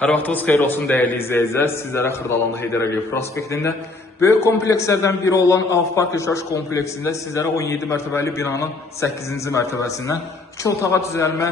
Hər vaxtınız xeyir olsun dəyərli izləyicilər. Sizlərə Xırdalanda Heydər Əliyev prospektində böyük komplekslərdən biri olan Avpark yaşayış kompleksində sizlərə 17 mərtəbəli binanın 8-ci mərtəbəsindən 2 otağa düzəlmə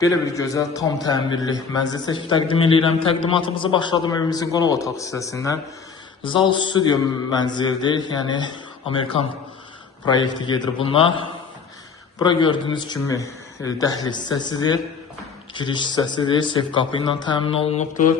belə bir gözəl tam təmirli mənzil çəkib təqdim edirəm. Təqdimatımızı başladım evimizin qonaq otaq hissəsindən. Zal studio mənzildir, yəni Amerikan proyekti gedir bunlar. Bura gördüyünüz kimi dəhliz hissəsidir. Giriş hissəsidir, sef qapı ilə təmin olunubdur.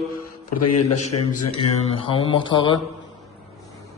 Burada yerləşdiyimizin ümumi hamam otağı,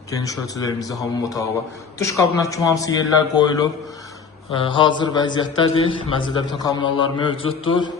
geniş ölçülərimizin hamam otağı var. Duş kabinət kimi hamısı yerlər qoyulub, hazır vəziyyətdədir. Mənzildə bütün kommunallar mövcuddur.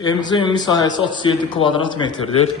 Evimizin ümumi sahəsi 37 kvadrat metrdir.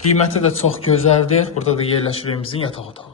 Qiyməti də çox gözəldir. Burada da yerləşdiyimizin yataq otağı.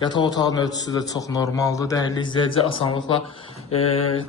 Yataq otağının ölçüsü də çox normaldır. Dəyərli izləyici, asanlıqla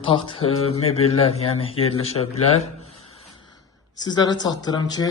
taxt mebellər yəni yerləşə bilər. Sizlərə çatdırım ki,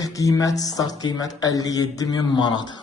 start qiymət 57.000 manat.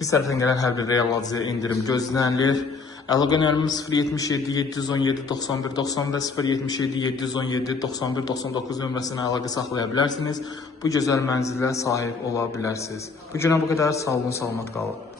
Biz tərəfdən gələn hər bir real alıcıya indirim gözlənilir. Əlaqə nömrəmiz 077 717 91 90 və 077 717 91 99 nömrəsinə əlaqə saxlaya bilərsiniz. Bu gözəl mənzilə sahib ola bilərsiniz. Bu günə bu qədər. Sağ olun, salamat qalın.